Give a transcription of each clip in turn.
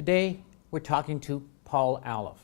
Today, we're talking to Paul Alof,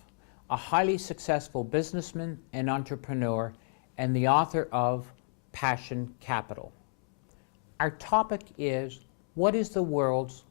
a highly successful businessman and entrepreneur and the author of Passion Capital. Our topic is, what is the world's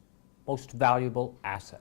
most valuable asset?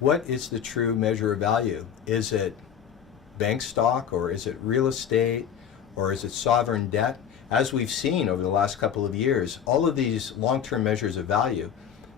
What is the true measure of value? Is it bank stock, or is it real estate, or is it sovereign debt? As we've seen over the last couple of years, all of these long-term measures of value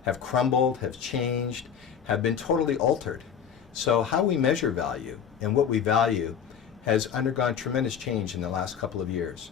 have crumbled, have changed, have been totally altered. So how we measure value and what we value has undergone tremendous change in the last couple of years.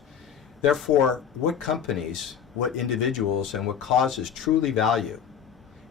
Therefore, what companies, what individuals, and what causes truly value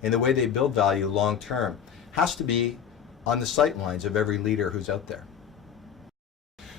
and the way they build value long-term has to be on the sightlines of every leader who's out there.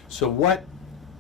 So what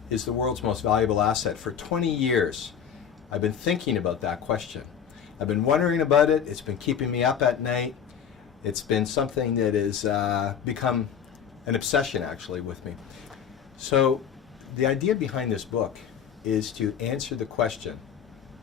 is the world's most valuable asset? For 20 years, I've been thinking about that question. I've been wondering about it. It's been keeping me up at night. It's been something that has become an obsession, actually, with me. So the idea behind this book is to answer the question,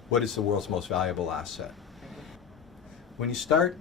what is the world's most valuable asset? When you start,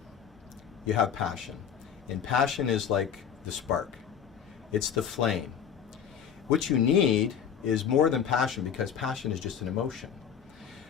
you have passion. And passion is like the spark. It's the flame. What you need is more than passion, because passion is just an emotion.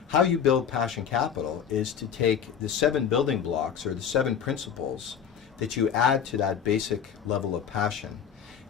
How you build passion capital is to take the 7 building blocks, or the 7 principles that you add to that basic level of passion.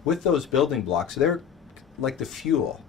With those building blocks, they're like the fuel.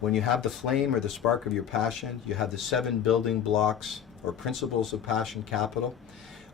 When you have the flame or the spark of your passion, you have the 7 building blocks or principles of passion capital.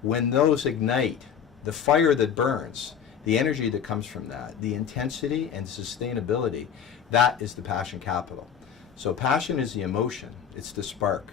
When those ignite, the fire that burns, the energy that comes from that, the intensity and sustainability, that is the passion capital. So passion is the emotion, it's the spark.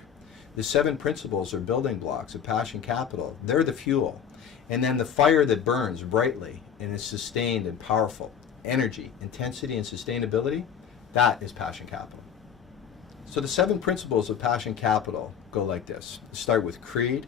The 7 principles or building blocks of passion capital, they're the fuel. And then the fire that burns brightly and is sustained and powerful, energy, intensity, and sustainability, that is passion capital. So the 7 principles of passion capital go like this. Start with creed,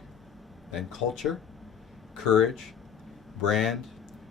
then culture, courage, brand,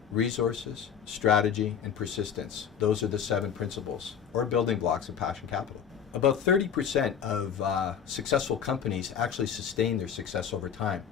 resources, strategy, and persistence. Those are the 7 principles or building blocks of passion capital. About 30% of successful companies actually sustain their success over time.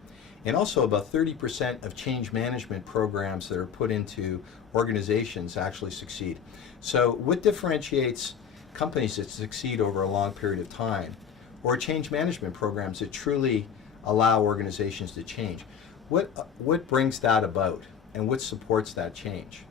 And also about 30% of change management programs that are put into organizations actually succeed. So what differentiates companies that succeed over a long period of time, or change management programs that truly allow organizations to change? What brings that about, and what supports that change?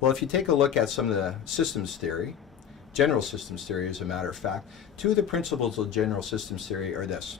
Well, if you take a look at some of the systems theory, general systems theory as a matter of fact, 2 of the principles of general systems theory are this.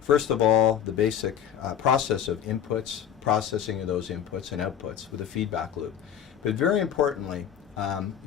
First of all, the basic process of inputs, processing of those inputs and outputs with a feedback loop. But very importantly,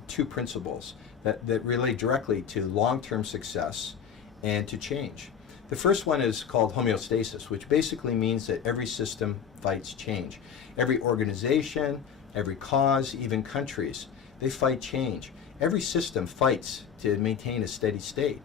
2 principles that relate directly to long-term success and to change. The first one is called homeostasis, which basically means that every system fights change. Every organization, every cause, even countries, they fight change. Every system fights to maintain a steady state.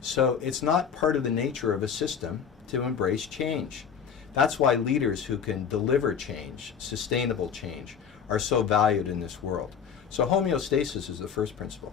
So it's not part of the nature of a system to embrace change. That's why leaders who can deliver change, sustainable change, are so valued in this world. So homeostasis is the first principle.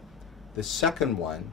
The second one,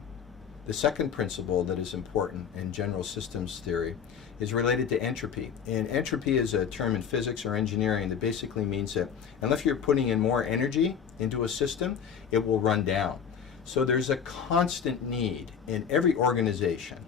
the second principle that is important in general systems theory, is related to entropy. And entropy is a term in physics or engineering that basically means that unless you're putting in more energy into a system, it will run down. So there's a constant need in every organization,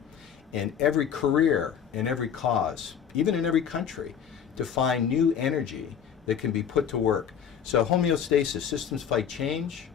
in every career, in every cause, even in every country, to find new energy that can be put to work. So homeostasis, systems fight change,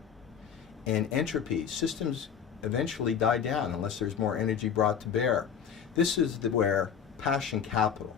and entropy, systems eventually die down unless there's more energy brought to bear. This is where passion capital,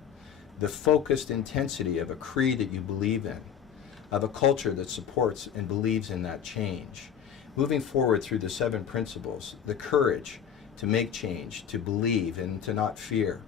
the focused intensity of a creed that you believe in, of a culture that supports and believes in that change, moving forward through the 7 principles, the courage to make change, to believe and to not fear,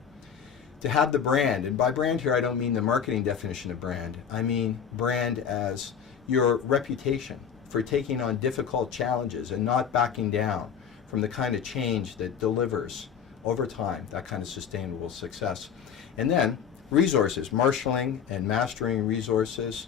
to have the brand. And by brand here, I don't mean the marketing definition of brand. I mean brand as your reputation for taking on difficult challenges and not backing down from the kind of change that delivers over time that kind of sustainable success. And then resources, marshaling and mastering resources.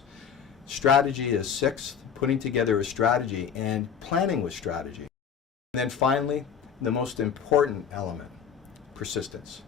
Strategy is 6th, putting together a strategy and planning with strategy. And then finally, the most important element, persistence.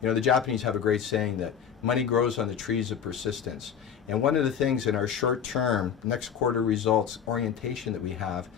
You know, the Japanese have a great saying that money grows on the trees of persistence. And one of the things in our short-term, next quarter results orientation that we have,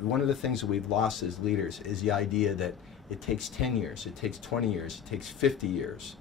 one of the things that we've lost as leaders is the idea that it takes 10 years, it takes 20 years, it takes 50 years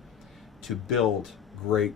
to build great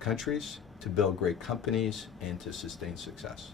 countries, to build great companies, and to sustain success.